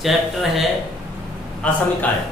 Chapter है असमिकाएं।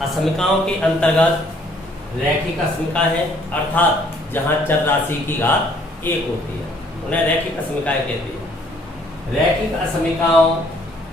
असमिकाओं के अंतर्गत रैखिक असमिका है, अर्थात जहां चर राशि की घात 1 होती है उन्हें रैखिक असमिकाएं कहते हैं। रैखिक असमिकाओं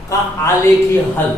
का आलेखीय हल,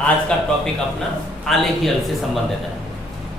आज का टॉपिक अपना आलेखीय हल से संबंधित है।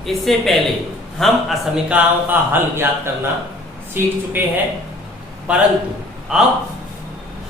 इससे पहले हम असमिकाओं का हल ज्ञात करना सीख चुके हैं, परंतु अब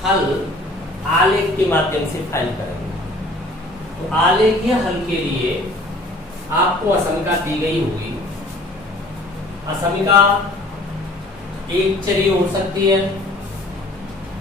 हल आलेख के माध्यम से फाइल करेंगे। तो आलेखीय हल के लिए आपको असमिका दी गई होगी। असमिका एक चरीय हो सकती है,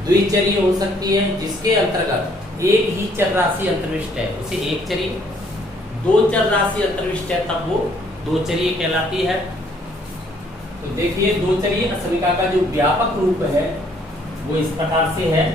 द्विचरीय हो सकती है, जिसके अंतर्गत एक ही चर राशि अंतर्विष्ट है उसे एक चरीय, दो चर राशि अंतर्विष्ट है तब वो दो चरीय कहलाती है। तो देखिए दो चरीय असमिका का जो व्यापक रूप है वो इस प्रकार से है,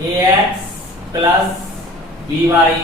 ax plus by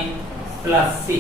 plus c।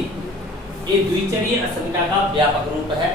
ये द्विचरीय असमिका का व्यापक रूप है।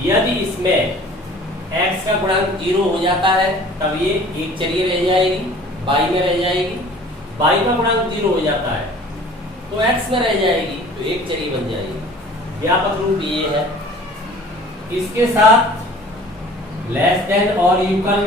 यदि इसमें x का गुणांक 0 हो जाता है तब ये एक चरीय रह जाएगी, y में रह जाएगी। y का गुणांक 0 हो जाता है तो x में रह जाएगी, तो एक चरीय बन जाएगी। व्यापक रूप ये है। इसके साथ लेस देन और इक्वल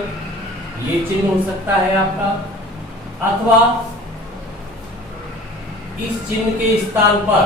ये चिन्ह हो सकता है आपका, अथवा इस चिन्ह के स्थान पर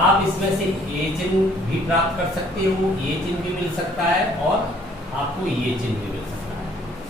आप इसमें से ये चिन्ह भी प्राप्त कर सकते हो, ये चिन्ह भी मिल सकता है और आपको ये चिन्ह भी मिल सकता है।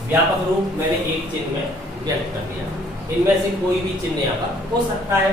व्यापक रूप मैंने एक चिन्ह में व्यक्त कर दिया, इनमें से कोई भी चिन्ह यहाँ पर हो सकता है।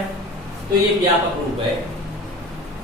तो ये व्यापक रूप है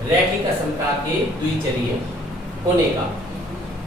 रैखिक असमिका के द्विचरीय होने का।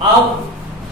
अब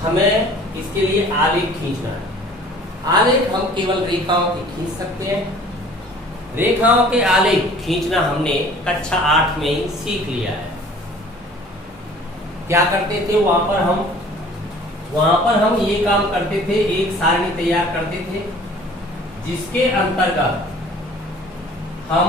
हमें इसके लिए आलेख खींचना है। आलेख हम केवल रेखाओं के खींच सकते हैं। रेखाओं के आलेख खींचना हमने कक्षा 8 में ही सीख लिया है। क्या करते थे वहां पर हम ये काम करते थे, एक सारणी तैयार करते थे जिसके अंतर्गत हम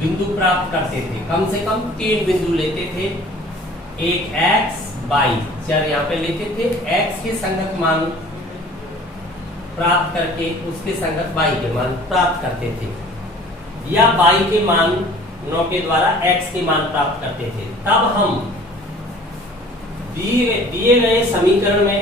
बिंदु प्राप्त करते थे। कम से कम 3 बिंदु लेते थे। एक x y चर यहाँ पे लेते थे, x के संगत मान प्राप्त करके उसके संगत y के मान प्राप्त करते थे, या y के मान के द्वारा x के मान प्राप्त करते थे। तब हम दिए गए समीकरण में,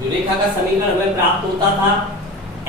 जो रेखा का समीकरण हमें प्राप्त होता था,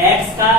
x का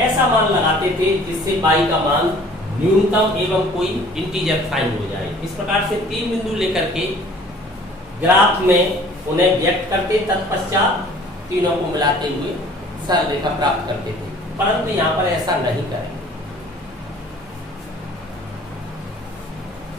ऐसा मान लगाते थे जिससे y का मान न्यूनतम एवं कोई इंटीजर फाइंड हो जाए। इस प्रकार से 3 बिंदु लेकर के ग्राफ में उन्हें व्यक्त करते, तत्पश्चात तीनों को मिलाते हुए सरल रेखा प्राप्त करते थे। परंतु यहाँ पर ऐसा नहीं करेंगे।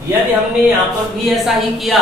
यदि हमने यहाँ पर भी ऐसा ही किया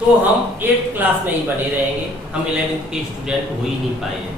तो हम 8th क्लास में ही बने रहेंगे, हम 11th के स्टूडेंट हो ही नहीं पाएंगे।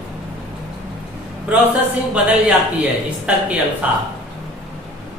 प्रोसेसिंग बदल जाती है स्तर के अनुसार,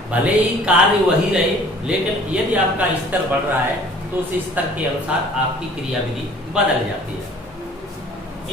भले ही कार्य वही रहे, लेकिन यदि आपका स्तर बढ़ रहा है तो उस स्तर के अनुसार आपकी क्रियाविधि बदल जाती है।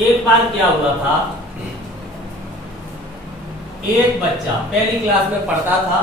एक बार क्या हुआ था, एक बच्चा पहली क्लास में पढ़ता था,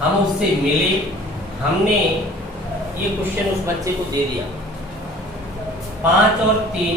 हम उससे मिले, हमने ये क्वेश्चन उस बच्चे को दे दिया, 5 और 3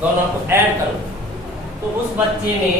दोनों को ऐड करो। तो उस बच्चे ने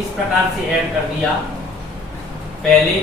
इस प्रकार से ऐड कर दिया। पहले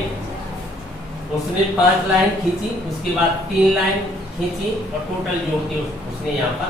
उसने 5 लाइन खींची, उसके बाद 3 लाइन खींची और टोटल जोड़ के उसने यहाँ पर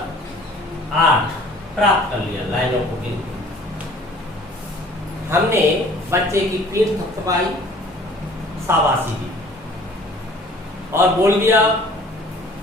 8 प्राप्त कर लिया लाइनों को गिन के। हमने बच्चे की पीठ थपथपाई, शाबाशी दी और बोल दिया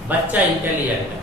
बच्चा इंटेलिजेंट है।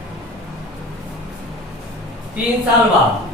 3 साल बाद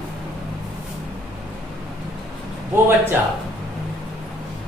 वो बच्चा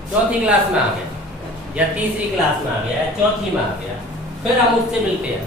4थी क्लास में आ गया, या 3री क्लास में आ गया, या 4थी में आ गया। फिर हम उससे मिलते हैं,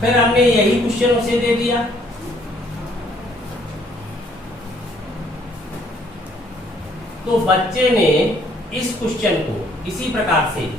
फिर हमने यही क्वेश्चन उसे दे दिया। तो बच्चे ने इस क्वेश्चन को इसी प्रकार से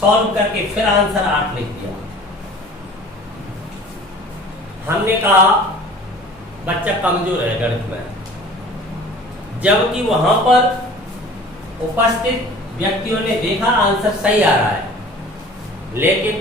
सॉल्व करके फिर आंसर 8 लिख दिया। हमने कहा बच्चा कमजोर है गणित में, जबकि वहां पर उपस्थित व्यक्तियों ने देखा आंसर सही आ रहा है, लेकिन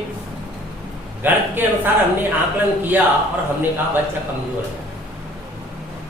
गणित के अनुसार हमने आकलन किया और हमने कहा बच्चा कमजोर है।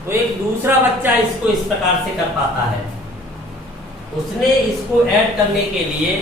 तो एक दूसरा बच्चा इसको इस प्रकार से कर पाता है उसने इसको ऐड करने के लिए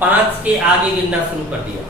5 के आगे गिनना शुरू कर दिया,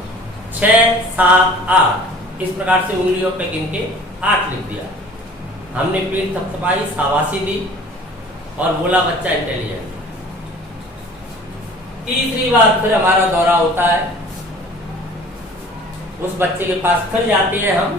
6, 7, 8, इस प्रकार से उंगलियों पे गिन के 8 लिख दिया। हमने पीठ थपथपाई, शाबाशी दी और बोला बच्चा इंटेलिजेंट। तीसरी बार फिर हमारा दौरा होता है, उस बच्चे के पास फिर जाते हैं हम,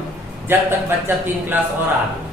जब तक बच्चा 3 क्लास और आ गया,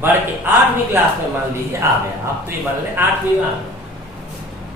बढ़ के 8वीं क्लास में मान लीजिए आ गया, आप तो ये मान लें 8वीं में आ गया।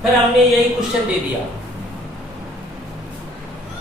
फिर हमने यही क्वेश्चन दे दिया,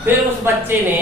फिर उस बच्चे ने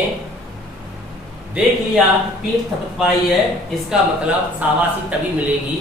देख लिया पीठ थपथपाई है, इसका मतलब शाबाशी तभी मिलेगी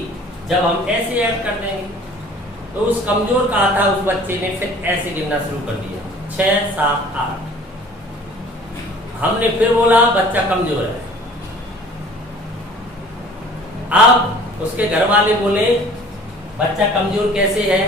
जब हम ऐसे ऐड कर देंगे। तो उस कमजोर कहा था उस बच्चे ने फिर ऐसे गिनना शुरू कर दिया, 6, 7, 8। हमने फिर बोला बच्चा कमजोर है। अब उसके घर वाले बोले बच्चा कमजोर कैसे है,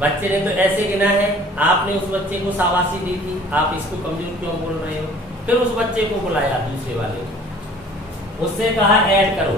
बच्चे ने तो ऐसे गिना है, आपने उस बच्चे को शाबाशी दी थी, आप इसको कमजोर क्यों बोल रहे हो। फिर उस बच्चे को बुलाया दूसरे वाले को, उससे कहा ऐड करो।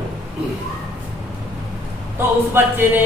तो उस बच्चे ने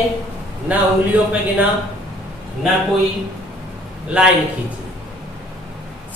ना उंगलियों पे गिना, ना कोई लाइन खींची,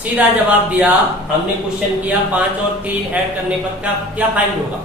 सीधा जवाब दिया। हमने क्वेश्चन किया 5 और 3 ऐड करने पर क्या फाइंड होगा,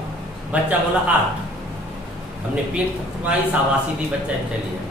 बच्चा बोला 8। हमने पीठ थपथपाई, शाबाशी दी, बच्चा इंटेलिजेंट।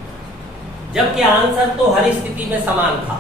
जबकि आंसर तो हर स्थिति में समान था,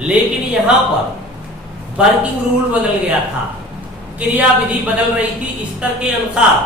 लेकिन यहाँ पर वर्किंग रूल बदल गया था, क्रिया विधि बदल रही थी स्तर के अनुसार।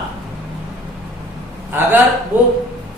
अगर वो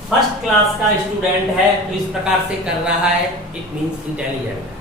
फर्स्ट क्लास का स्टूडेंट है तो इस प्रकार से कर रहा है, इट मींस इंटेलिजेंट है।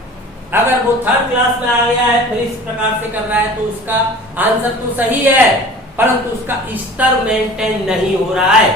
अगर वो 3rd क्लास में आ गया है फिर इस प्रकार से कर रहा है तो उसका आंसर तो सही है, परंतु उसका स्तर मेंटेन नहीं हो रहा है,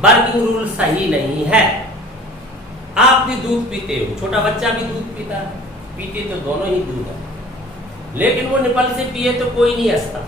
वर्किंग रूल सही नहीं है। आप भी दूध पीते हो, छोटा बच्चा भी दूध पीता है, पीते तो दोनों ही दूध है, लेकिन वो निपल से पिए तो कोई नहीं हंसता।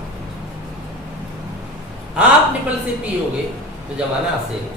आप निपल से पियोगे तो जमाना हंसेगा,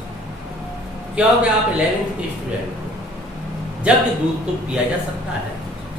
क्योंकि आप 11th के स्टूडेंट हो। जब भी दूध तो पिया जा सकता है,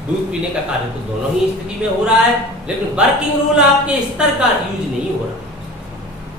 दूध पीने का कार्य तो दोनों ही स्थिति में हो रहा है, लेकिन वर्किंग रूल आपके स्तर का यूज नहीं हो रहा।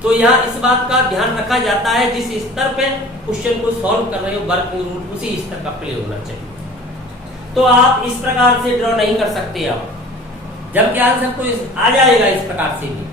तो यहाँ इस बात का ध्यान रखा जाता है, जिस स्तर पे क्वेश्चन को सॉल्व कर रहे हो वर्किंग रूल उसी स्तर का प्ले होना चाहिए। तो आप इस प्रकार से ड्रॉ नहीं कर सकते आप, जबकि आंसर तो आ जाएगा इस प्रकार से भी,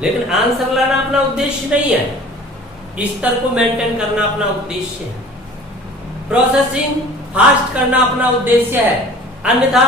लेकिन आंसर लाना अपना उद्देश्य नहीं है, स्तर को मेंटेन करना अपना उद्देश्य है, प्रोसेसिंग फास्ट करना अपना उद्देश्य है। अन्यथा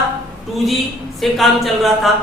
2G से काम चल रहा था,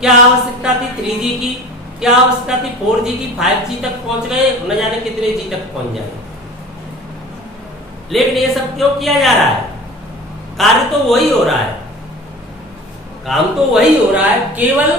क्या आवश्यकता थी 3G की, क्या आवश्यकता थी 4G की, 5G तक पहुंच गए, न जाने कितने G तक पहुंच जाए। लेकिन ये सब क्यों किया जा रहा है, कार्य तो वही हो रहा है, काम तो वही हो रहा है, केवल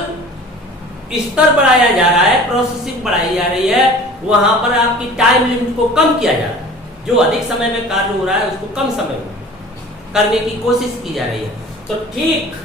स्तर बढ़ाया जा रहा है, प्रोसेसिंग बढ़ाई जा रही है, वहां पर आपकी टाइम लिमिट को कम किया जा रहा है। जो अधिक समय में कार्य हो रहा है उसको कम समय में करने की कोशिश की जा रही है। तो ठीक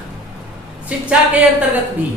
शिक्षा के अंतर्गत भी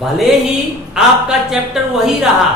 भले ही आपका चैप्टर वही रहा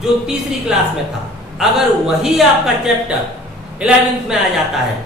जो 3री क्लास में था, अगर वही आपका चैप्टर 11th में आ जाता है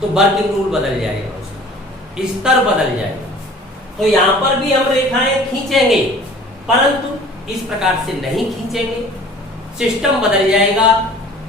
तो वर्किंग रूल बदल जाएगा, उसका स्तर बदल जाएगा। तो यहाँ पर भी हम रेखाएं खींचेंगे, परंतु इस प्रकार से नहीं खींचेंगे, सिस्टम बदल जाएगा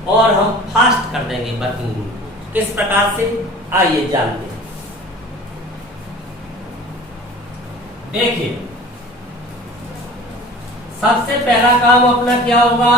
और हम फास्ट कर देंगे वर्किंग रूल। किस प्रकार से, आइए जानते हैं। देखिए, सबसे पहला काम अपना क्या होगा,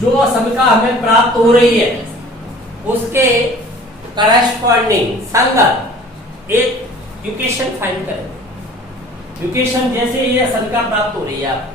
जो असमिका हमें प्राप्त हो रही है उसके करस्पॉन्डिंग संगत एक इक्वेशन फाइंड करें। इक्वेशन जैसे ये असमिका प्राप्त हो रही है आपको,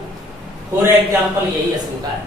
फॉर एग्जाम्पल यही असमिका है,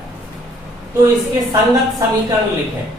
तो इसके संगत समीकरण लिखें,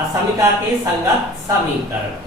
असमिका के संगत समीकरण।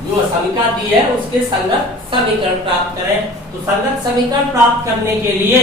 जो असमिका दी है उसके संगत समीकरण प्राप्त करें। तो संगत समीकरण प्राप्त करने के लिए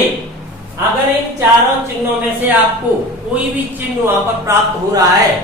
अगर इन चारों चिन्हों में से आपको कोई भी चिन्ह वहां पर प्राप्त हो रहा है,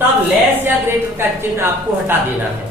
तब लेस या ग्रेटर का चिन्ह आपको हटा देना है,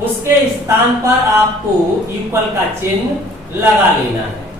उसके स्थान पर आपको इक्वल का चिन्ह लगा लेना है।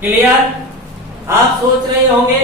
क्लियर? आप सोच रहे होंगे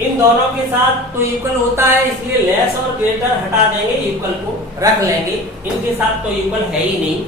इन दोनों के साथ तो इक्वल होता है, इसलिए लेस और ग्रेटर हटा देंगे, इक्वल को रख लेंगे। इनके साथ तो इक्वल है ही नहीं,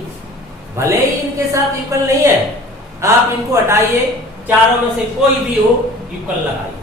भले ही इनके साथ इक्वल नहीं है, आप इनको हटाइए, चारों में से कोई भी हो इक्वल लगाइए,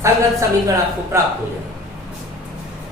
संगत समीकरण आपको प्राप्त हो जाएगा।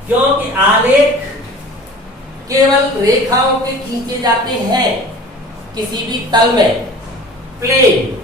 क्योंकि आलेख केवल रेखाओं के खींचे जाते हैं किसी भी तल में, प्लेन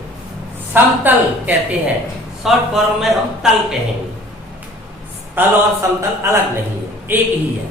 समतल कहते हैं, शॉर्ट फॉर्म में हम तल कहेंगे। तल और समतल अलग नहीं है, एक ही है।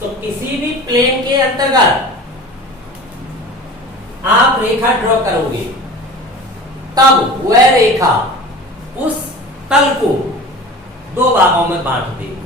तो किसी भी प्लेन के अंतर्गत आप रेखा ड्रॉ करोगे, तब वह रेखा उस तल को दो भागों में बांट देगी।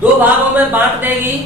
दो भागों में बांट देगी।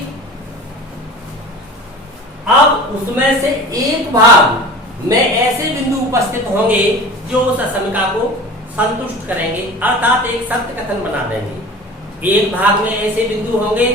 अब उसमें से एक भाग में ऐसे बिंदु उपस्थित होंगे जो उस असमिका को संतुष्ट करेंगे, अर्थात एक सत्य कथन बना देंगे। एक भाग में ऐसे बिंदु होंगे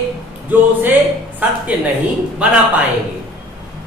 जो उसे सत्य नहीं बना पाएंगे।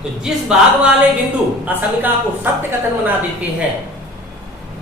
तो जिस भाग वाले बिंदु असमिका को सत्य कथन बना देते हैं,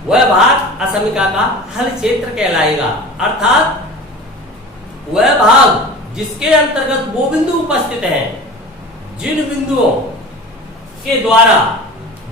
वह भाग असमिका का हल क्षेत्र कहलाएगा। अर्थात वह भाग जिसके अंतर्गत वो बिंदु उपस्थित हैं, जिन बिंदुओं के द्वारा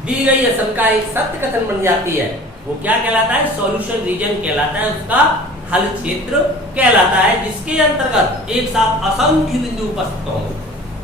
दी गई असमिका एक सत्य कथन बन जाती है, वो क्या कहलाता है? सॉल्यूशन रीजन कहलाता है, उसका हल क्षेत्र कहलाता है, जिसके अंतर्गत एक साथ असंख्य बिंदु उपस्थित होंगे।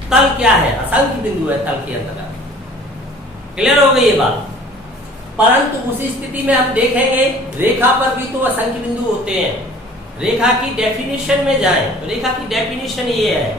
तल क्या है? असंख्य बिंदु है तल के अंतर्गत। क्लियर हो गई ये बात? परंतु उसी स्थिति में हम देखेंगे रेखा पर भी तो असंख्य बिंदु होते हैं। रेखा की डेफिनेशन में जाएं तो रेखा की डेफिनेशन ये है,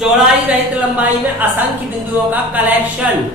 चौड़ाई रहित लंबाई में असंख्य बिंदुओं का कलेक्शन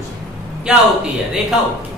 क्या होती है? रेखा होती है।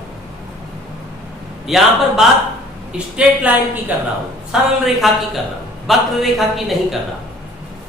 यहां पर बात स्ट्रेट लाइन की कर रहा हूं, सरल रेखा की कर रहा हूं, वक्र रेखा की नहीं कर रहा।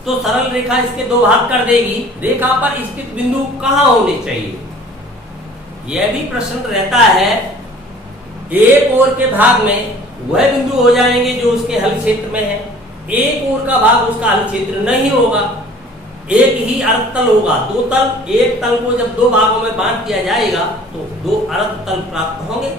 तो सरल रेखा इसके दो भाग कर देगी। रेखा पर स्थित बिंदु कहां होने चाहिए? यह भी प्रश्न रहता है। एक ओर के भाग में वह बिंदु हो जाएंगे जो उसके हल क्षेत्र में है, एक ओर का भाग उसका हल क्षेत्र नहीं होगा। एक ही अर्ध तल होगा, दो तल, एक तल को जब दो भागों में बांट दिया जाएगा तो दो अर्ध तल प्राप्त होंगे।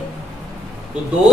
तो दो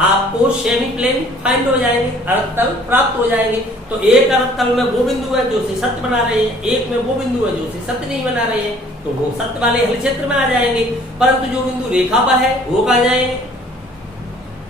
आपको सेमी प्लेन फाइंड हो जाएंगे, अर्ध तल प्राप्त हो जाएंगे। तो एक अर्ध तल में वो बिंदु है जो उसे सत्य बना रहे हैं, एक में वो बिंदु है जो उसे सत्य नहीं बना रहे हैं, तो वो सत्य वाले हल क्षेत्र में आ जाएंगे। परंतु जो बिंदु रेखा पर है वो कहां जाएंगे?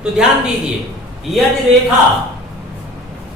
तो ध्यान दीजिए, यदि रेखा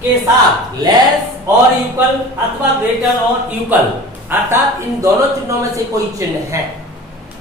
के साथ लेस और इक्वल अथवा ग्रेटर और इक्वल, अर्थात इन दोनों चिन्हों में से कोई चिन्ह है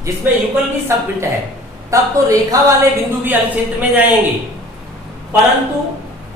जिसमें इक्वल भी सबमिट है, तब तो रेखा वाले बिंदु भी हल क्षेत्र में जाएंगे। परंतु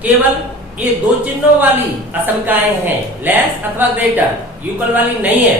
केवल ये दो चिन्हों वाली असमिकाएं हैं, लेस अथवा ग्रेटर, इक्वल वाली नहीं है,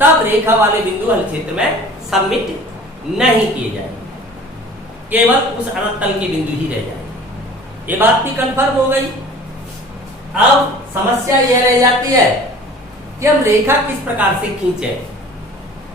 तब रेखा वाले बिंदु हल क्षेत्र में सबमिट नहीं किए जाएंगे, केवल उस अर्ध तल के बिंदु ही रह जाएंगे। ये बात भी कंफर्म हो गई। अब समस्या यह रह जाती है कि हम रेखा किस प्रकार से खींचे।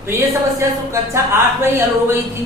तो ये समस्या तो कक्षा 8 में ही हल हो गई थी,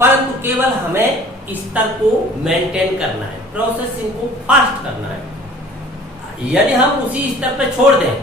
परंतु केवल हमें स्तर को मेंटेन करना है, प्रोसेसिंग को फास्ट करना है। यदि हम उसी स्तर पर छोड़ दें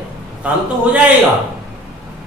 काम तो हो जाएगा,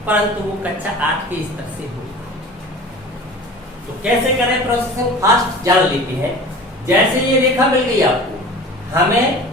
परंतु वो कक्षा 8 के स्तर से होगा। तो कैसे करें प्रोसेसिंग फास्ट, जान लेते हैं। जैसे ये रेखा मिल गई आपको, हमें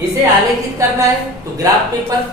इसे आलेखित करना है, तो ग्राफ पेपर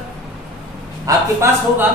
आपके पास होगा,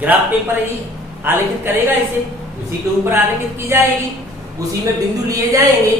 ग्राफ पेपर ही आलेखित करेगा इसे, उसी के ऊपर आलेखित की जाएगी, उसी में बिंदु लिए जाएंगे।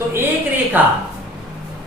तो एक रेखा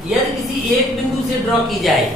यदि किसी एक बिंदु से ड्रॉ की जाए,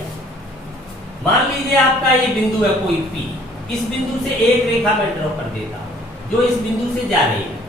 मान लीजिए आपका ये बिंदु है कोई P, इस बिंदु से एक रेखा मैं ड्रॉ कर देता हूं जो इस बिंदु से जा रही है।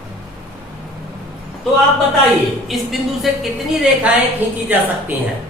तो आप बताइए इस बिंदु से कितनी रेखाएं खींची जा सकती हैं?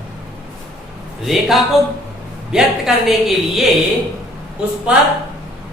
रेखा को व्यक्त करने के लिए उस पर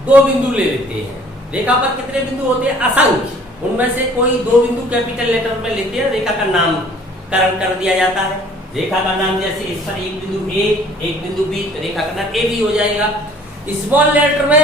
दो बिंदु ले लेते हैं। रेखा पर कितने बिंदु होते हैं? असंख्य। उनमें से कोई दो बिंदु कैपिटल लेटर में लेते हैं, रेखा का नामकरण कर दिया जाता है। रेखा का नाम जैसे इस पर एक बिंदु A, एक बिंदु B, तो रेखा का नाम A भी हो जाएगा। स्मॉल लेटर में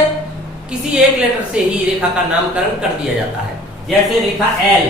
किसी एक लेटर से ही रेखा का नामकरण कर दिया जाता है। जैसे रेखा L,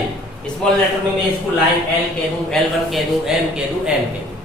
स्मॉल लेटर में मैं इसको लाइन L कह दूं, L1 कह दूं, M कह दूं, M कह दूं।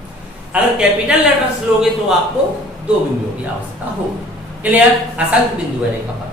अगर कैपिटल लेटर्स लोगे तो आपको दो बिंदुओं की आवश्यकता होगी। क्लियर? असंख्य बिंदु है रेखा पर।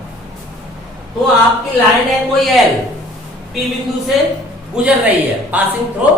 तो आपकी लाइन है कोई L, P बिंदु से गुजर रही है, passing through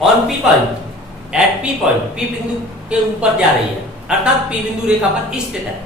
on P point, at P point, P बिंदु के ऊपर जा रही है, अर्थात P बिंदु रेखा पर स्थित है।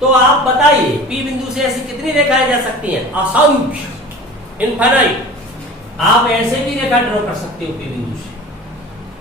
तो आप बताइए P बिंदु से ऐसी कितनी रेखाएं जा सकती हैं? असंख्य, इनफाइनाइट। आप ऐसे भी रेखा ड्रॉ कर सकते हो P बिंदु से,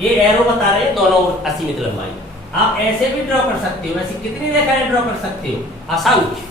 ये एरो बता रहे हैं दोनों ओर असीमित लंबाई। आप ऐसे भी ड्रॉ कर सकते हो, ऐसी कितनी रेखाएं ड्रॉ कर सकते हो? असंख्य।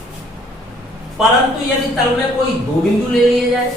परंतु यदि तल में कोई दो बिंदु ले लिए जाए,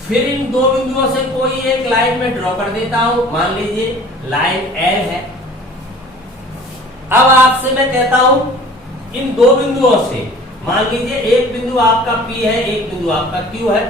फिर इन दो बिंदुओं से कोई एक लाइन में ड्रॉ कर देता हूं, मान लीजिए लाइन L है। अब आपसे मैं कहता हूं इन दो बिंदुओं से, मान लीजिए एक बिंदु आपका P है, एक बिंदु आपका Q है,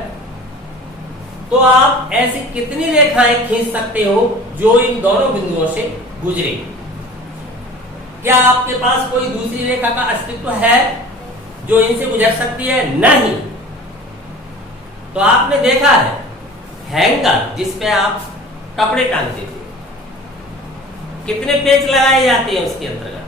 तो आप ऐसी कितनी रेखाएं खींच सकते हो जो इन दोनों बिंदुओं से गुजरे? क्या आपके पास कोई दूसरी रेखा का अस्तित्व है जो इनसे गुजर सकती है? नहीं। तो आपने देखा है हैंगर जिस पे आप कपड़े टांगते थे, कितने पेच लगाए जाते हैं उसके अंतर्गत?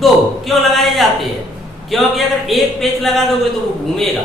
2। क्यों लगाए जाते हैं? क्योंकि अगर एक पेच लगा दोगे तो वो घूमेगा,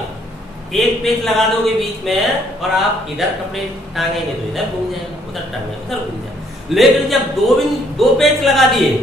एक पेच लगा दोगे बीच में और आप इधर कपड़े टांगेंगे तो इधर घूम जाएगा, उधर टांगेंगे उधर घूम जाएगा। लेकिन जब दो पेच लगा दिए,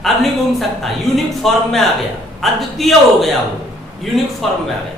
अब नहीं घूम सकता, यूनिक फॉर्म में आ गया, अद्वितीय हो गया, वो यूनिक फॉर्म में आ गया।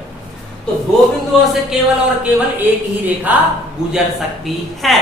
तो दो बिंदुओं से केवल और केवल एक ही रेखा गुजर सकती है,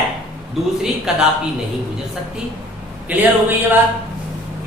दूसरी कदापि नहीं गुजर सकती। क्लियर हो गई ये बात?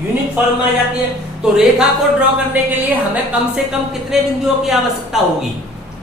यूनिक फॉर्म में आ जाती है। तो रेखा को ड्रॉ करने के लिए हमें कम से कम कितने बिंदुओं की आवश्यकता होगी?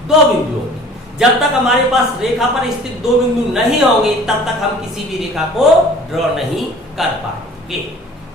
2 बिंदुओं की। जब तक हमारे पास रेखा पर स्थित 2 बिंदु नहीं होंगे, तब तक हम किसी भी रेखा को ड्रॉ नहीं कर पाएंगे।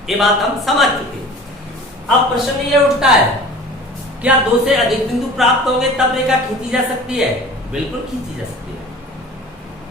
ये बात हम समझ चुके। अब प्रश्न ये उठता है, क्या 2 से अधिक बिंदु प्राप्त होंगे तब रेखा खींची जा सकती है? बिल्कुल खींची जा सकती है।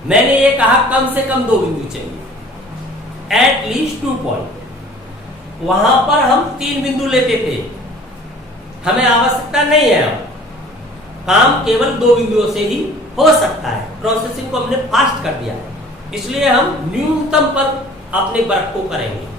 मैंने ये कहा कम से कम 2 बिंदु चाहिए, एटलीस्ट 2 पॉइंट। वहां पर हम 3 बिंदु लेते थे, हमें आवश्यकता नहीं है। अब काम केवल 2 बिंदुओं से ही हो सकता है। प्रोसेसिंग को हमने फास्ट कर दिया है, इसलिए हम न्यूनतम पर अपने वर्क को करेंगे।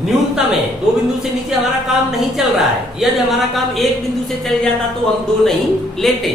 न्यूनतम है, 2 बिंदु से नीचे हमारा काम नहीं चल रहा है। यदि हमारा काम 1 बिंदु से चल जाता तो हम 2 नहीं लेते।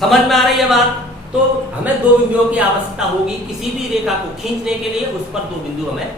समझ में आ रही है बात? तो हमें 2 बिंदुओं की आवश्यकता होगी किसी भी रेखा को खींचने के लिए, उस पर 2 बिंदु हमें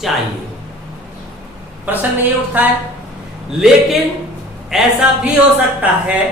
चाहिए। प्रश्न ये उठता है, लेकिन ऐसा भी हो सकता है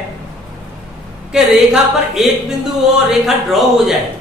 कि रेखा पर एक बिंदु और रेखा ड्रॉ हो जाए,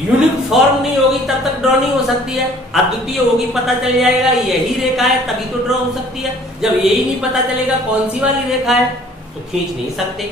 यूनिक फॉर्म नहीं होगी तब तक ड्रॉ नहीं हो सकती है। अद्वितीय होगी, पता चल जाएगा यही रेखा है, तभी तो ड्रॉ हो सकती है। जब यही नहीं पता चलेगा कौन सी वाली रेखा है, तो खींच नहीं सकते।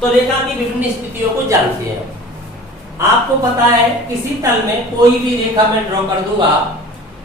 तो रेखा की विभिन्न स्थितियों को जानते हैं। आपको पता है किसी तल में कोई भी रेखा मैं ड्रॉ कर दूंगा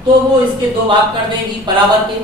तो वो इसके 2 भाग कर देगी बराबर के।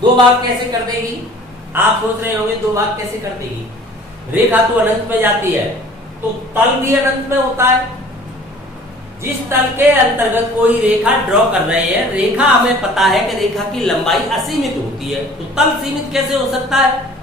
2 भाग कैसे कर देगी? आप सोच रहे होंगे 2 भाग कैसे कर देगी? रेखा तो अनंत में जाती है, तो तल भी अनंत में होता है। जिस तल के अंतर्गत कोई रेखा ड्रॉ कर रहे हैं, रेखा हमें पता है कि रेखा की लंबाई असीमित होती है, तो तल सीमित कैसे हो सकता है?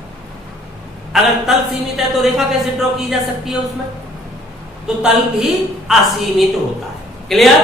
अगर तल सीमित है तो रेखा कैसे ड्रॉ की जा सकती है उसमें? तो तल भी असीमित होता है। क्लियर?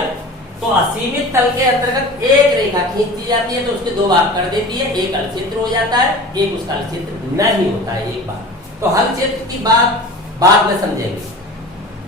तो असीमित तल के अंतर्गत एक रेखा खींची जाती है तो उसके 2 भाग कर देती है, एक हल क्षेत्र हो जाता है, एक उसका हल क्षेत्र नहीं होता है। एक बात तो हल क्षेत्र की बात बाद में समझेंगे,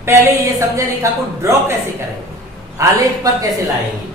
पहले ये समझे रेखा को ड्रॉ कैसे करेंगे, आलेख पर कैसे लाएंगे।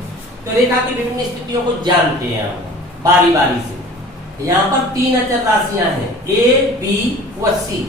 तो रेखा की विभिन्न स्थितियों को जानते हैं हम बारी बारी से। यहाँ पर 3 अचर राशियां हैं, A, B व C।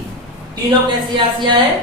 तीनों कैसी राशियां हैं?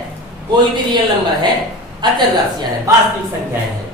कोई भी रियल नंबर है, अचर राशियां हैं, वास्तविक संख्याएं हैं।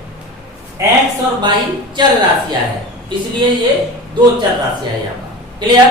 X और Y चर राशियां हैं, इसलिए ये 2 चर राशियां हैं यहाँ पर। क्लियर?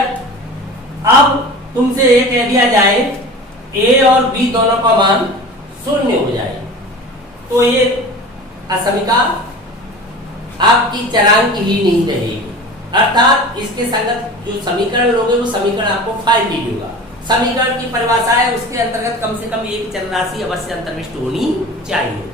अब तुमसे ये कह दिया जाए A और B दोनों का मान 0 हो जाए, तो ये असमिका आपकी चरांक ही नहीं रहेगी। अर्थात इसके संगत जो समीकरण लोगे वो समीकरण आपको फाइनली होगा। समीकरण की परिभाषा है, उसके अंतर्गत कम से कम एक चर राशि अवश्य अंतर्विष्ट होनी चाहिए।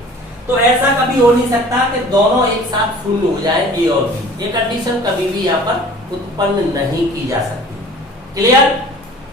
तो ऐसा कभी हो नहीं सकता कि दोनों एक साथ 0 हो जाए A और B। ये कंडीशन कभी भी यहाँ पर उत्पन्न नहीं की जा सकती। क्लियर?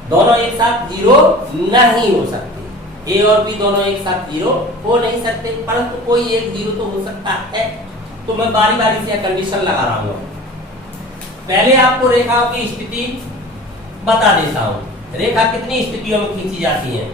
दोनों एक साथ 0 नहीं हो सकते। A और B दोनों एक साथ 0 हो नहीं सकते, परंतु कोई एक 0 तो हो सकता है। तो मैं बारी बारी से कंडीशन लगा रहा हूँ। पहले आपको रेखाओं की स्थिति बता देता हूँ। रेखा कितनी स्थितियों में खींची जाती है?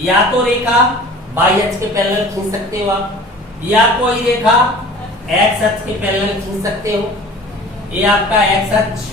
या तो रेखा बाई अक्ष के पैरेलल खींच सकते हो आप, या कोई रेखा एक्स अक्ष के पैरेलल खींच सकते हो। ये आपका एक्स अक्ष,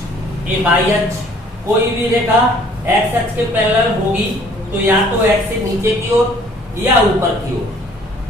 ये बाई अक्ष। कोई भी रेखा एक्स अक्ष के पैरेलल होगी तो या तो x से नीचे की ओर या ऊपर की ओर।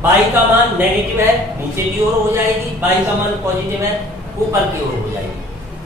y का मान नेगेटिव है, नीचे की ओर हो जाएगी, y का मान पॉजिटिव है, ऊपर की ओर हो जाएगी।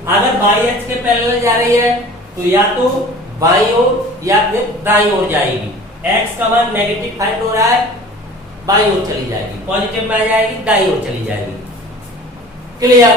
अगर y x के पैरेलल जा रही है तो या तो बाईं ओर या फिर दाईं ओर जाएगी। x का मान नेगेटिव फाइंड हो रहा है, बाईं ओर चली जाएगी, पॉजिटिव में आ जाएगी, दाईं ओर चली जाएगी। क्लियर।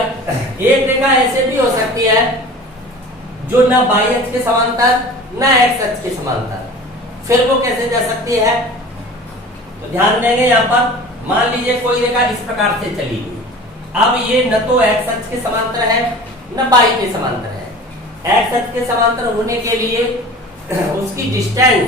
एक रेखा ऐसे भी हो सकती है जो ना y अक्ष के समांतर ना x अक्ष के समांतर, फिर वो कैसे जा सकती है? तो ध्यान देंगे यहाँ पर, मान लीजिए कोई रेखा इस प्रकार से चली गई। अब ये न तो x अक्ष के समांतर है न y के समांतर है। x अक्ष के समांतर होने के लिए उसकी डिस्टेंस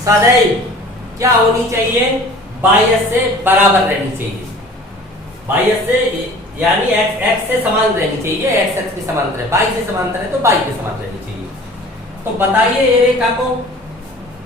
सदैव क्या होनी चाहिए? y से बराबर रहनी चाहिए। y से यानी x से समान रहनी चाहिए, x अक्ष के समांतर है, y से समांतर है तो y के समान रहनी चाहिए। तो बताइए ये रेखा को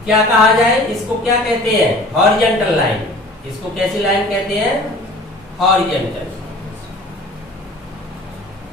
क्या कहा जाए? इसको क्या कहते हैं? Horizontal line. इसको कैसी लाइन कहते हैं? हॉरिजॉन्टल,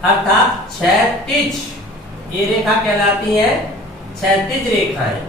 अर्थात क्षैतिज। ये रेखा कहलाती है क्षैतिज रेखाएं।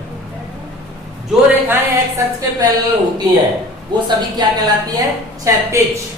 जो रेखाएं x अक्ष के पैरेलल होती हैं वो सभी क्या कहलाती हैं? क्षैतिज।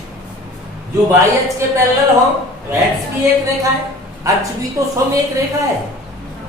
जो y अक्ष के पैरेलल हो तो x भी एक रेखा है, अक्ष भी तो स्वयं एक रेखा है,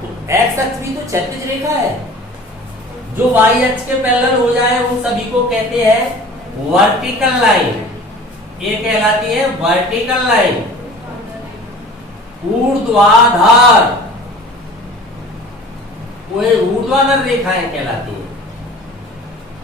तो x अक्ष भी तो क्षैतिज रेखा है। जो y अक्ष के पैरेलल हो जाए उन सभी को कहते हैं वर्टिकल लाइन। ये कहलाती है वर्टिकल लाइन, ऊर्ध्वाधर। वो ऊर्ध्वाधर रेखाएं कहलाती हैं।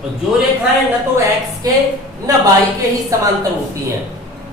तो जो रेखाएं न तो x के न y के ही समांतर होती हैं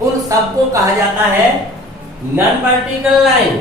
उन सबको कहा जाता है नॉन वर्टिकल लाइन।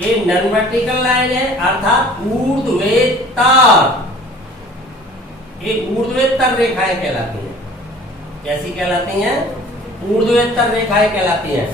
ये नॉन वर्टिकल लाइन है, अर्थात ऊर्ध्वेत्तर। ये ऊर्ध्वेत्तर रेखाएं कहलाती हैं। कैसी कहलाती हैं? ऊर्ध्वेत्तर रेखाएं कहलाती हैं।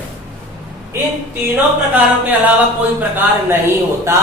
इन तीनों प्रकारों के अलावा कोई प्रकार नहीं होता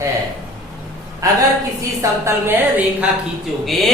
है। अगर किसी समतल में रेखा खींचोगे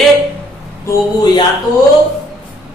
तो वो या तो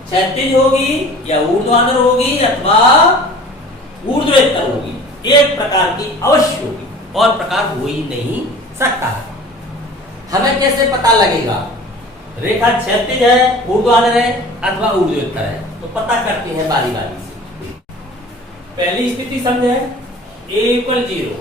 क्षैतिज होगी या ऊर्ध्वाधर होगी अथवा ऊर्ध्वेत्तर होगी। एक प्रकार की अवश्य होगी, और प्रकार हो ही नहीं सकता। हमें कैसे पता लगेगा रेखा क्षैतिज है, ऊर्ध्वाधर है अथवा ऊर्ध्वेत्तर है? तो पता करते हैं बारी बारी से। पहली स्थिति समझे, a = 0,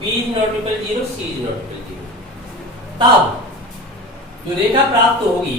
b ≠ 0, c ≠ 0। तब जो रेखा प्राप्त होगी,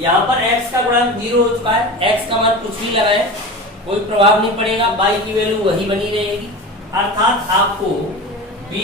यहाँ पर x का गुणांक 0 हो चुका है, x का मान कुछ भी लगाए कोई प्रभाव नहीं पड़ेगा, y की वैल्यू वही बनी रहेगी। अर्थात आपको by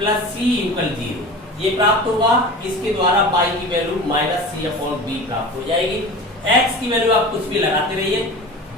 + c = 0 ये प्राप्त होगा। इसके द्वारा y की वैल्यू -c/b प्राप्त हो जाएगी। x की वैल्यू आप कुछ भी लगाते रहिए,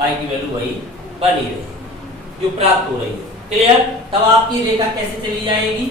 y की वैल्यू वही बनी रहेगी जो प्राप्त हो रही है। क्लियर। तब आपकी रेखा कैसे चली जाएगी?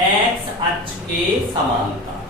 x अक्ष के समांतर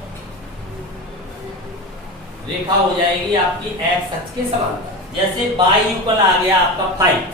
रेखा हो जाएगी आपकी, x अक्ष के समांतर। जैसे y = आ गया आपका 5,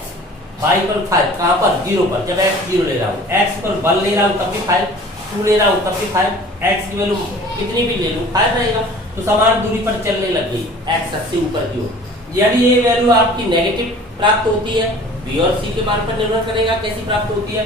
y = 5 कहां पर? 0 पर। जब x 0 ले रहा हूं, x पर 1 ले रहा हूं तब भी 5, 2 ले रहा हूं तब भी 5, x की वैल्यू कितनी भी ले लूं 5 रहेगा। तो समान दूरी पर चलने लग गई x अक्ष से ऊपर की ओर। यदि ये वैल्यू आपकी नेगेटिव प्राप्त होती है, b और c के मान पर निर्भर करेगा कैसी प्राप्त होती है।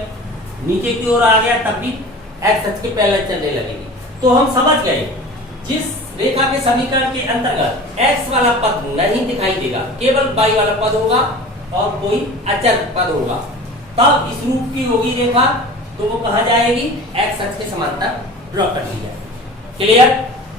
नीचे की ओर आ गया तब भी x अक्ष के पैरेलल चलने लगेगी। तो हम समझ गए, जिस रेखा के समीकरण के अंतर्गत x वाला पद नहीं दिखाई देगा, केवल y वाला पद होगा और कोई अचर पद होगा, तब इस रूप की होगी रेखा, तो वो कहा जाएगी? x अक्ष के समांतर ड्रॉ कर ली जाएगी। क्लियर।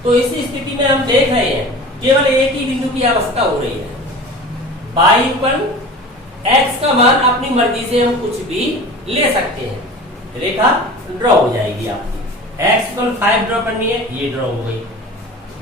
तो इस स्थिति में हम देख रहे हैं केवल एक ही बिंदु की अवस्था हो रही है। y = x का मान अपनी मर्जी से हम कुछ भी ले सकते हैं, रेखा ड्रॉ हो जाएगी आपकी। x = 5 ड्रॉ करनी है, ये ड्रॉ हो गई।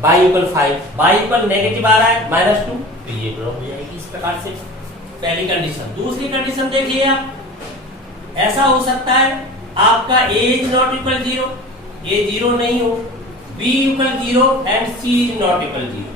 y = 5, y नेगेटिव आ रहा है -2, तो ये ड्रॉ हो जाएगी। इस प्रकार से पहली कंडीशन। दूसरी कंडीशन देखिए आप, ऐसा हो सकता है आपका a ≠ 0, a 0 नहीं हो, b = 0 एंड c ≠ 0।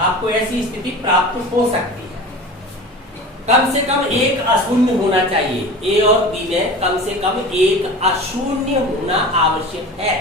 आपको ऐसी स्थिति प्राप्त हो सकती है। कम से कम एक अशून्य होना चाहिए, a और b में कम से कम एक अशून्य होना आवश्यक है।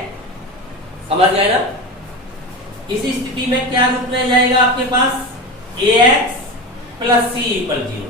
समझ गए ना? इस स्थिति में क्या रूप रह जाएगा आपके पास? ax + c = 0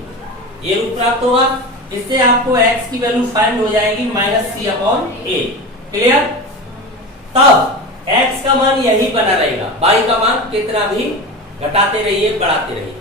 ये रूप प्राप्त होगा। इससे आपको x की वैल्यू फाइंड हो जाएगी -c/a। क्लियर? तब x का मान यही बना रहेगा, y का मान कितना भी घटाते रहिए बढ़ाते रहिए।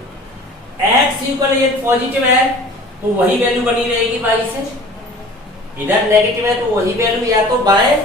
x इक्वल एक पॉजिटिव है तो वही वैल्यू बनी रहेगी y से, इधर नेगेटिव है तो वही वैल्यू या तो बाएं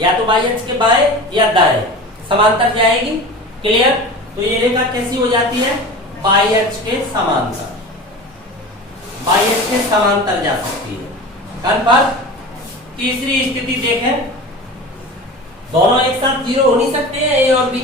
या तो y अक्ष के बाएं या दाएं समांतर जाएगी। क्लियर? तो ये रेखा कैसी हो जाती है? y अक्ष के समांतर, y अक्ष के समांतर जा सकती है। कन्फर्म? तीसरी स्थिति देखें, दोनों एक साथ जीरो हो नहीं सकते हैं ए और बी।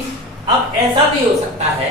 अब ऐसा भी हो सकता है,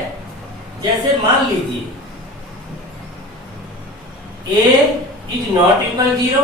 जैसे मान लीजिए A is not equal zero,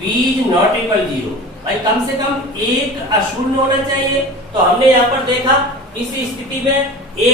B is not equal zero. भाई कम से कम एक अशून्य होना चाहिए। तो हमने यहाँ पर देखा इस स्थिति में ए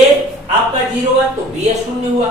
आपका जीरो हुआ तो बी अशून्य हुआ,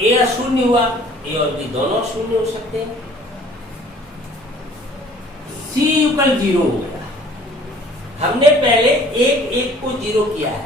ए अशून्य हुआ, ए और बी दोनों शून्य हो सकते हैं। सी इक्वल जीरो हो गया। हमने पहले एक एक को जीरो किया है,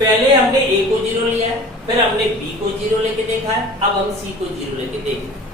पहले हमने ए को जीरो लिया है, फिर हमने बी को जीरो लेके देखा है, अब हम सी को जीरो लेके देखें।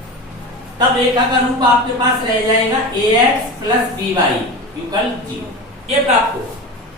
तब रेखा का रूप आपके पास रह जाएगा ax प्लस by इक्वल 0। ये प्राप्त हो।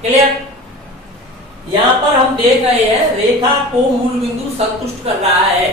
क्लियर? यहां पर हम देख रहे हैं रेखा को मूल बिंदु संतुष्ट कर रहा है।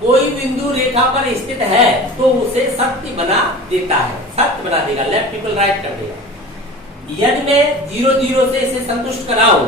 कोई बिंदु रेखा पर स्थित है तो उसे सत्य बना देता है, सत्य बना देगा, लेफ्ट इक्वल राइट कर देगा। यदि मैं 0 0 से इसे संतुष्ट कराऊं,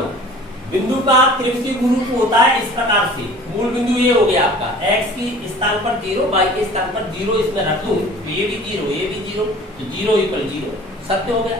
बिंदु का त्रिविमीय गुणक होता है इस प्रकार से। मूल बिंदु ये हो गया आपका, x के स्थान पर 0, y के स्थान पर 0 इसमें रख दूं तो ये भी 0, ये भी 0, तो 0 इक्वल 0 सत्य हो गया।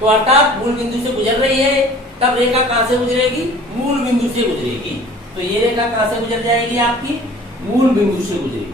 तो अर्थात मूल बिंदु से गुजर रही है, तब रेखा कहां से गुजरेगी? मूल बिंदु से गुजरेगी। तो ये रेखा कहां से गुजर जाएगी? आपकी मूल बिंदु से गुजरेगी।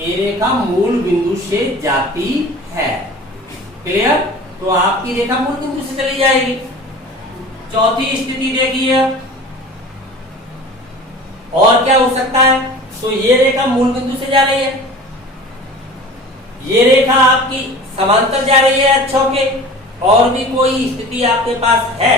ये रेखा मूल बिंदु से जाती है। क्लियर? तो आपकी रेखा मूल बिंदु से चली जाएगी। चौथी स्थिति देखिए, और क्या हो सकता है? तो ये रेखा मूल बिंदु से जा रही है, ये रेखा आपकी समांतर जा रही है अक्षों के, और भी कोई स्थिति आपके पास है।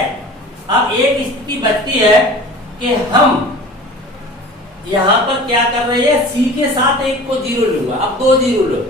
अब एक स्थिति बचती है कि हम यहां पर क्या कर रहे हैं, सी के साथ एक को जीरो लूंगा। अब 2 जीरो लो,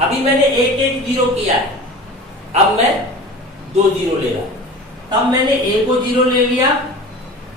अभी मैंने एक एक जीरो किया है, अब मैं 2 जीरो ले रहा हूं। तब मैंने ए को जीरो ले लिया,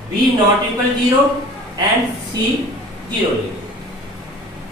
B not equal zero and C zero ले लिया।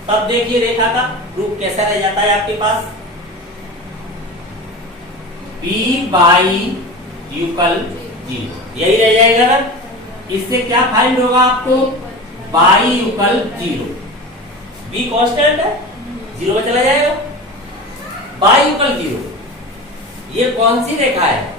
तब देखिए रेखा का रूप कैसा रह जाता है आपके पास, बी बाई इक्वल जीरो, यही रह जाएगा ना। इससे क्या फाइंड होगा आपको? By equal zero, be constant है, जीरो में चला जाएगा। बाई इक्वल जीरो, ये कौन सी रेखा है?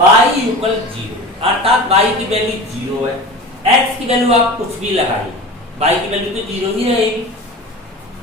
y इक्वल 0, अर्थात y की वैल्यू 0 है। x की वैल्यू आप कुछ भी लगाइए, y की वैल्यू तो 0 ही रहेगी।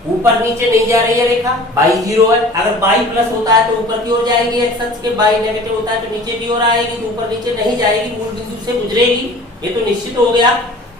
ऊपर नीचे नहीं जा रही है रेखा, y 0 है। अगर y प्लस होता है तो ऊपर की ओर जाएगी x अक्ष के, y नेगेटिव होता है तो नीचे की ओर आएगी, तो ऊपर नीचे नहीं जाएगी, मूल बिंदु से गुजरेगी, ये तो निश्चित हो गया।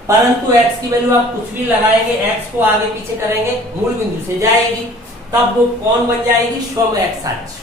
परंतु x की वैल्यू आप कुछ भी लगाएंगे, x को आगे पीछे करेंगे, मूल बिंदु से जाएगी, तब वो कौन बन जाएगी? स्वयं x अक्ष।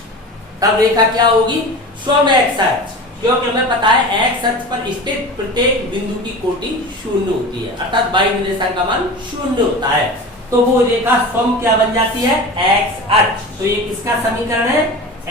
तब रेखा क्या होगी? स्वयं x अक्ष, क्योंकि हमें पता है x अक्ष पर स्थित प्रत्येक बिंदु की कोटि 0 होती है, अर्थात y निर्देशांक का मान 0 होता है। तो वो रेखा स्वयं क्या बन जाती है? x अक्ष। तो ये किसका समीकरण है?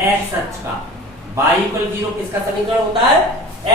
x अक्ष का। y इक्वल 0 किसका समीकरण होता है?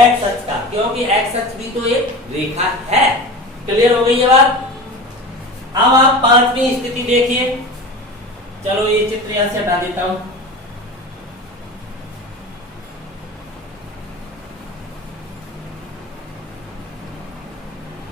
x अक्ष का, क्योंकि x अक्ष भी तो एक रेखा है। क्लियर हो गई ये बात? अब आप 5वीं स्थिति देखिए। चलो ये चित्र यहां से हटा देता हूं।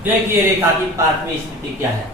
देखिए रेखा की 5वीं स्थिति क्या है।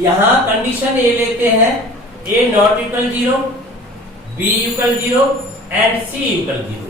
यहां कंडीशन ए लेते हैं, A not equal 0, B equal 0 and C equal 0।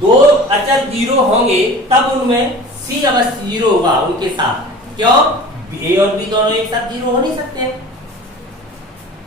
2 अचर 0 होंगे तब उनमें सी अवश्य 0 होगा उनके साथ। क्यों? ए और बी दोनों एक साथ 0 हो नहीं सकते।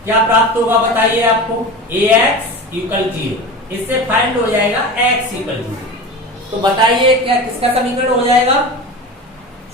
क्या प्राप्त होगा बताइए आपको? ax इक्वल 0, इससे फाइंड हो जाएगा x इक्वल 0। तो बताइए क्या किसका समीकरण हो जाएगा?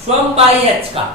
स्वयं बाई अक्ष का।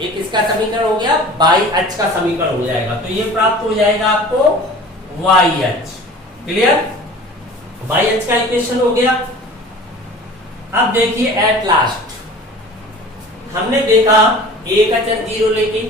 एक इसका समीकरण हो गया, बाई अक्ष का समीकरण हो जाएगा। तो ये प्राप्त हो जाएगा आपको वाई अक्ष। क्लियर? बाई अक्ष का इक्वेशन हो गया। अब देखिए एट लास्ट हमने देखा एक अचर 0 लेके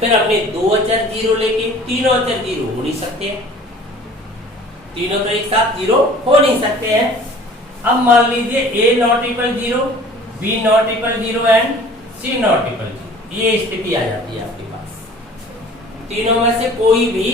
फिर अपने दो अचर जीरो लेके तीनों अचर जीरो हो नहीं सकते हैं, तीनों तो एक साथ जीरो हो नहीं सकते हैं। अब मान लीजिए a not equal zero, b not equal zero and c not equal zero, ये स्थिति आ जाती है आपके पास, तीनों में से कोई भी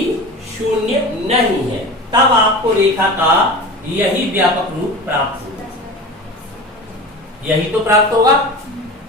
शून्य नहीं है, तब आपको रेखा का यही व्यापक रूप प्राप्त होगा, यही तो प्राप्त होगा।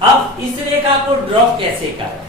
अब इस रेखा को ड्रॉ कैसे करें,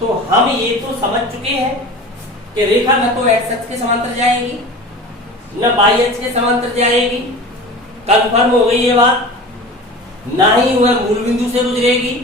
तो हम ये तो समझ चुके हैं कि रेखा न तो एक्स अक्ष के समांतर जाएगी न वाई अक्ष के समांतर जाएगी, कंफर्म हो गई ये बात, ना ही वह मूल बिंदु से गुजरेगी,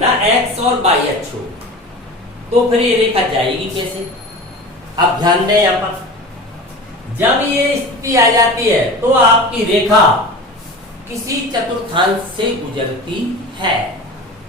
ना एक्स और वाई अक्ष हो, तो फिर ये रेखा जाएगी कैसे। अब ध्यान दें यहां पर, जब ये स्थिति आ जाती है तो आपकी रेखा किसी चतुर्थांश से गुजरती है।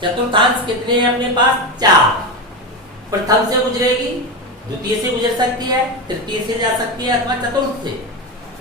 चतुर्थांश कितने हैं अपने पास? 4। प्रथम से गुजरेगी, द्वितीय से गुजर सकती है, तृतीय से जा सकती है अथवा चतुर्थ से।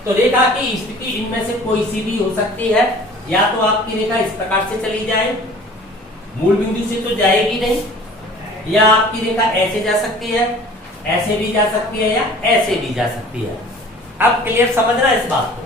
तो रेखा की स्थिति इनमें से कोई सी भी हो सकती है, या तो आपकी रेखा इस प्रकार से चली जाए, मूल बिंदु से तो जाएगी नहीं, या आपकी रेखा ऐसे जा सकती है, ऐसे भी जा सकती है, या ऐसे भी जा सकती है। अब क्लियर समझना इस बात को,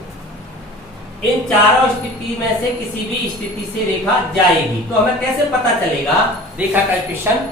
इन चारों स्थिति में से किसी भी स्थिति से रेखा जाएगी। तो हमें कैसे पता चलेगा रेखा का इक्वेशन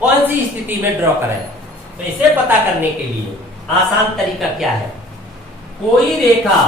कौन सी स्थिति में ड्रॉ करें? तो इसे पता करने के लिए आसान तरीका क्या है, कोई रेखा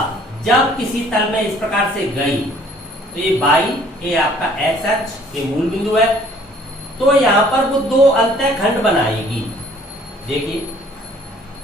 जब किसी तल में इस प्रकार से गई, तो ये बाई, ये आपका एक्स अक्ष, ये मूल बिंदु है, तो यहां पर वो दो अंतःखंड बनाएगी। देखिए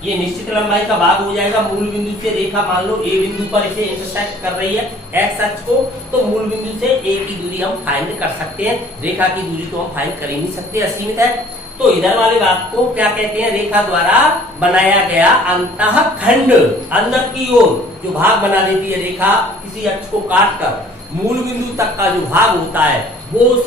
ये निश्चित लंबाई का भाग हो जाएगा, मूल बिंदु से रेखा मान लो ए बिंदु पर इसे इंटरसेक्ट कर रही है एक्स अक्ष को, तो मूल बिंदु से ए की दूरी हम फाइंड कर सकते हैं, रेखा की दूरी तो हम फाइंड कर ही नहीं सकते, असीमित है। तो इधर वाले भाग को क्या कहते हैं? रेखा द्वारा बनाया गया अंतःखंड। अंदर की ओर जो भाग बना देती है रेखा, किसी अक्ष को काट कर मूल बिंदु तक का जो भाग होता है, वो उस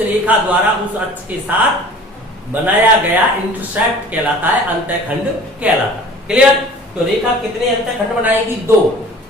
रेखा द्वारा उस अक्ष के साथ बनाया गया इंटरसेक्ट कहलाता है, अंतःखंड कहलाता है। क्लियर? तो रेखा कितने अंतःखंड बनाएगी? 2।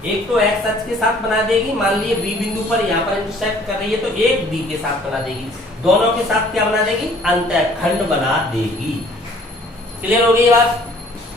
एक तो एक्स अक्ष के साथ बना देगी, मान लिए बी बिंदु पर यहाँ पर इंटरसेक्ट कर रही है, तो एक बी के साथ बना देगी, दोनों के साथ क्या बना देगी? अंतःखंड बना देगी। क्लियर हो गई बात?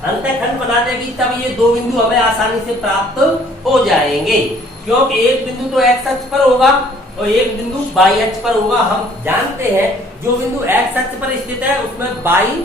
अंतःखंड बना देगी, तब ये दो बिंदु हमें आसानी से प्राप्त हो जाएंगे, क्योंकि एक बिंदु तो एक्स अक्ष पर होगा और एक बिंदु वाई अक्ष पर होगा। हम जानते हैं जो बिंदु एक्स अक्ष पर स्थित है उसमें वाई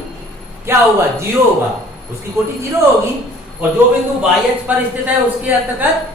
क्या होगा? 0 होगा, उसकी कोटि 0 होगी, और जो बिंदु वाई अक्ष पर स्थित है उसके अंतर्गत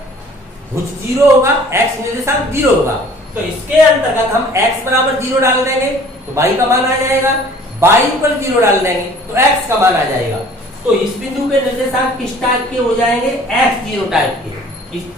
भुज 0 होगा, एक्स निर्देशांक 0 होगा। तो इसके अंतर्गत हम x बराबर 0 डाल देंगे तो y का मान आ जाएगा, y इक्वल 0 डाल देंगे तो x का मान आ जाएगा। तो इस बिंदु के निर्देशांक किस टाइप के हो जाएंगे? x0 टाइप के।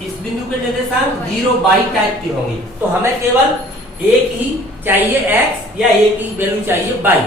इस बिंदु के निर्देशांक 0 y टाइप के होंगे। तो हमें केवल एक ही चाहिए x या एक ही वैल्यू चाहिए y।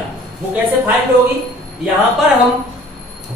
वो कैसे फाइंड होगी? यहाँ पर हम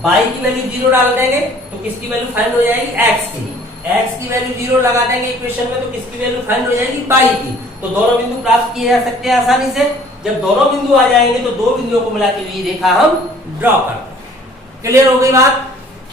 y की वैल्यू 0 डाल देंगे तो किसकी वैल्यू फाइंड हो जाएगी? x की। x की वैल्यू 0 लगा देंगे इक्वेशन में तो किसकी वैल्यू फाइंड हो जाएगी? y की। तो दोनों बिंदु प्राप्त किए जा सकते हैं आसानी से। जब दोनों बिंदु आ जाएंगे तो दो बिंदुओं को मिलाती हुई रेखा हम ड्रॉ करते हैं। क्लियर हो गई बात?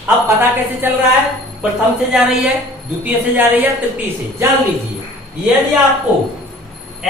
अब पता कैसे चल रहा है? प्रथम से जा रही है, द्वितीय से जा रही है, तृतीय से। जान लीजिए यदि आपको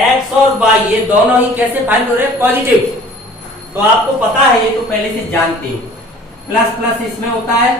x और y ये दोनों ही कैसे फाइंड हो रहे हैं? पॉजिटिव। तो आपको पता है, ये तो पहले से जानते हो, प्लस प्लस इसमें होता है,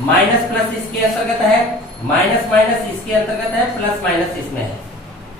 माइनस प्लस इसके अंतर्गत है, माइनस माइनस इसके अंतर्गत है, प्लस माइनस इसमें है।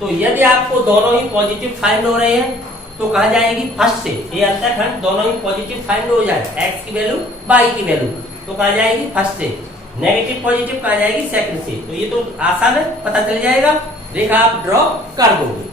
तो यदि आपको दोनों ही पॉजिटिव फाइंड हो रहे हैं तो कहां जाएगी? फर्स्ट से। ये अंतःखंड दोनों ही पॉजिटिव फाइंड हो जाए, x की वैल्यू y की वैल्यू, तो कहां जाएगी? फर्स्ट से। नेगेटिव पॉजिटिव कहां जाएगी? सेकंड से। तो ये तो आसान है, पता चल जाएगा, रेखा आप ड्रॉ कर दोगे।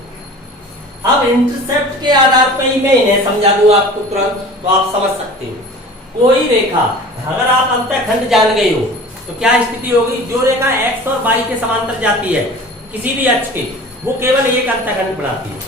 अब इंटरसेप्ट के आधार पर ही मैं इन्हें समझा दूं आपको तुरंत, तो आप समझ सकते हो। कोई रेखा अगर आप अंतःखंड जान गए हो तो क्या स्थिति होगी? जो रेखा x और y के समांतर जाती है किसी भी अक्ष के, वो केवल एक अंतःखंड बनाती है।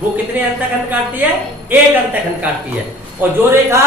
वो कितने अंतःखंड काटती है? एक अंतःखंड काटती है। और जो रेखा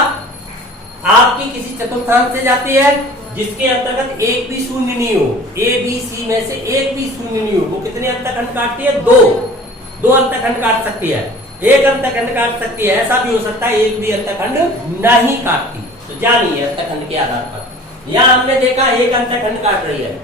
आपकी किसी चतुर्थांश से जाती है जिसके अंतर्गत एक भी शून्य नहीं हो, a b c में से एक भी शून्य नहीं हो, वो कितने अंतःखंड काटती है? दो अंतःखंड काट सकती है, एक अंतःखंड काट सकती है। ऐसा भी हो सकता है एक भी अंतःखंड नहीं काटती। तो जानिए अंतःखंड के आधार पर, यहाँ हमने देखा एक अंतःखंड काट रही है,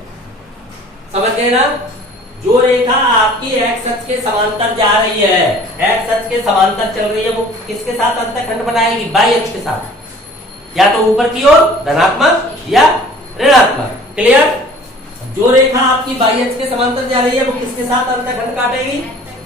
समझ गए ना? जो रेखा आपकी एक्स अक्ष के समांतर जा रही है, एक्स अक्ष के समांतर चल रही है, वो किसके साथ अंतःखंड बनाएगी? बाई अक्ष के साथ, या तो ऊपर की ओर धनात्मक या ऋणात्मक। क्लियर? जो रेखा आपकी बाई अक्ष के समांतर जा रही है वो किसके साथ अंतःखंड काटेगी?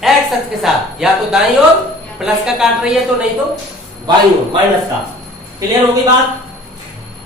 एक्स अक्ष के साथ, या तो दाईं ओर प्लस का काट रही है तो नहीं तो बाईं ओर माइनस का। क्लियर होगी बात?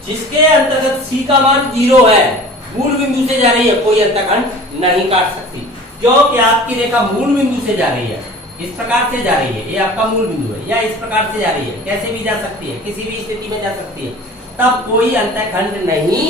जिसके अंतर्गत सी का मान 0 है, मूल बिंदु से जा रही है, कोई अंतःखंड नहीं काट सकती, क्योंकि आपकी रेखा मूल बिंदु से जा रही है, इस प्रकार से जा रही है, ये आपका मूल बिंदु है, या इस प्रकार से जा रही है, कैसे भी जा सकती है, किसी भी स्थिति में जा सकती है, तब कोई अंतःखंड नहीं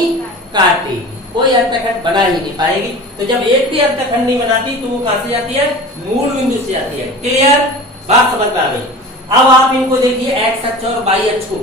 काटेगी, कोई अंतःखंड बना ही नहीं पाएगी। तो जब एक भी अंतःखंड नहीं बनाती तो वो कहां से जाती है? मूल बिंदु से जाती है। क्लियर? बात समझ में आ गई? अब आप इनको देखिए, एक्स अक्ष और बाई अक्ष को।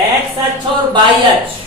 एक्स अक्ष और बाई अक्ष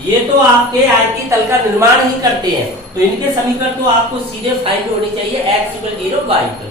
ये तो आपके आयतीय तल का निर्माण ही करते हैं, तो इनके समीकरण तो आपको सीधे फाइंड होनी चाहिए, x = 0 y = 0।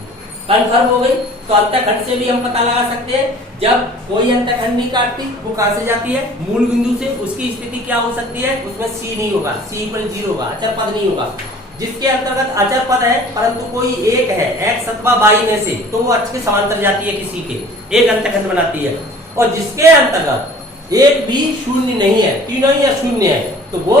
कंफर्म हो गई? तो अंतःखंड से भी हम पता लगा सकते हैं, जब कोई अंतःखंड नहीं काटती वो कहां से जाती है? मूल बिंदु से। उसकी स्थिति क्या हो सकती है? उसमें c नहीं होगा, c = 0 होगा, अचर पद नहीं होगा। जिसके अंतर्गत अचर पद है परंतु कोई एक है x अथवा y में से, तो वो अक्ष के समांतर जाती है किसी के, एक अंतःखंड बनाती है। और जिसके अंतर्गत एक भी शून्य नहीं है, तीनों ही शून्य है, तो वो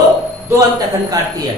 दो अंतःखंड काटती है।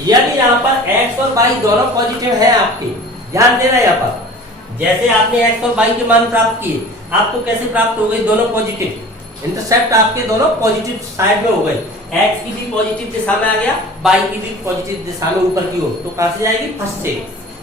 यदि यहाँ पर x और y दोनों पॉजिटिव है आपके, ध्यान देना यहाँ पर, जैसे आपने x और y के मान प्राप्त किए, आपको कैसे प्राप्त हो गए? दोनों पॉजिटिव, इंटरसेप्ट आपके दोनों पॉजिटिव साइड में हो गए, x की भी पॉजिटिव दिशा में आ गया, y की भी पॉजिटिव दिशा में ऊपर की ओर, तो कहां से जाएगी? फर्स्ट से।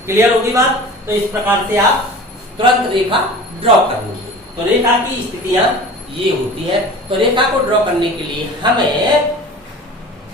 क्लियर होगी बात? तो इस प्रकार से आप तुरंत रेखा ड्रॉ कर लेंगे। तो रेखा की स्थितियां ये होती है। तो रेखा को ड्रॉ करने के लिए हमें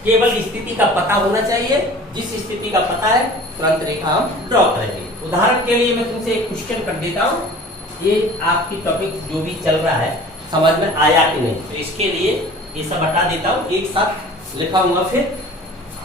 केवल स्थिति का पता होना चाहिए, जिस स्थिति का पता है तुरंत रेखा हम ड्रॉ करेंगे। उदाहरण के लिए मैं तुमसे एक क्वेश्चन कर देता हूं, ये आपकी टॉपिक जो भी चल रहा है समझ में आया कि नहीं, तो इसके लिए ये सब हटा देता हूं, एक साथ लिखाऊंगा फिर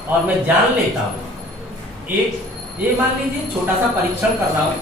और मैं जान लेता हूं। एक ये मान लीजिए छोटा सा परीक्षण कर रहा हूं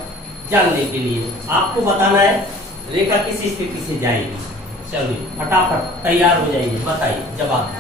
जानने के लिए, आपको बताना है रेखा किस स्थिति से जाएगी। चलिए फटाफट तैयार हो जाइए, बताइए जवाब।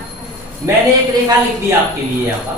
मैंने एक रेखा लिख दी आपके लिए यहाँ पर,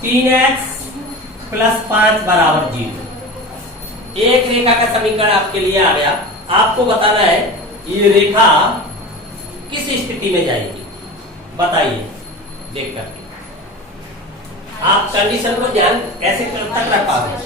3x + 5 = 0। एक रेखा का समीकरण आपके लिए आ गया। आपको बताना है ये रेखा किस स्थिति में जाएगी, बताइए देख करके। आप कंडीशन को ध्यान कैसे तक रख पाओगे?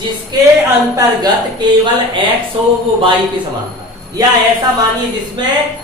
जिसके अंतर्गत केवल x हो वो y के समांतर, या ऐसा मानिए जिसमें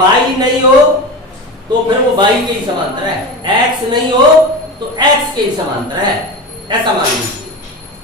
y नहीं हो तो फिर वो y के ही समांतर है, x नहीं हो तो x के ही समांतर है, ऐसा मान लीजिए।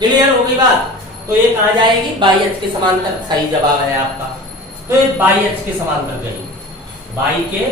क्लियर हो गई बात? तो ये कहां जाएगी? y अक्ष के समांतर, सही जवाब है आपका। तो ये y अक्ष के समांतर गई, y के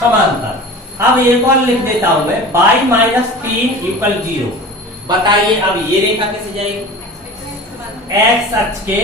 समांतर। अब एक और लिख देता हूं मैं, y - 3 = 0। बताइए अब ये रेखा कैसे जाएगी? x अक्ष के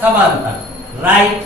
समांतर, राइट।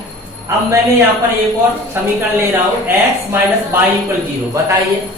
अब मैंने यहाँ पर एक और समीकरण ले रहा हूं, x - y = 0। बताइए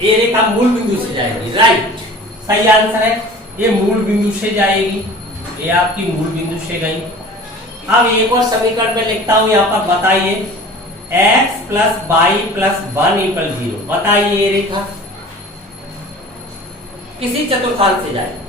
ये रेखा मूल बिंदु से जाएगी, राइट, सही आंसर है। ये मूल बिंदु से जाएगी, ये आपकी मूल बिंदु से गई। अब एक और समीकरण में लिखता हूं यहाँ पर, बताइए x + y + 1 = 0। बताइए ये रेखा किसी चतुर्थांश से जाएगी।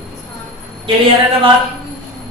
क्लियर है ना बात?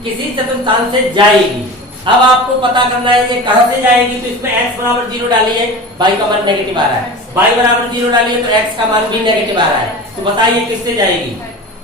किसी चतुर्थांश से जाएगी। अब आपको पता करना है ये कहां से जाएगी, तो इसमें x = 0 डालिए, y का मान नेगेटिव आ रहा है, y = 0 डालिए तो x का मान भी नेगेटिव आ रहा है। तो बताइए किससे जाएगी?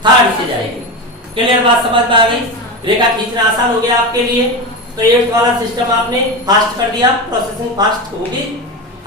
थर्ड से जाएगी। क्लियर बात समझ में आ गई? रेखा खींचना आसान हो गया आपके लिए। तो 8 वाला सिस्टम आपने फास्ट कर दिया, प्रोसेसिंग फास्ट होगी,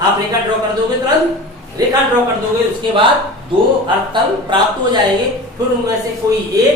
आप रेखा ड्रॉ कर दोगे, तुरंत रेखा ड्रॉ कर दोगे, उसके बाद 2 अर्थतल प्राप्त हो जाएंगे, फिर उनमें से कोई एक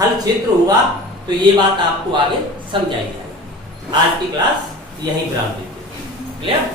हल क्षेत्र हुआ, तो ये बात आपको आगे समझाई जाएगी। आज की क्लास यहीं विराम देते हैं। क्लियर?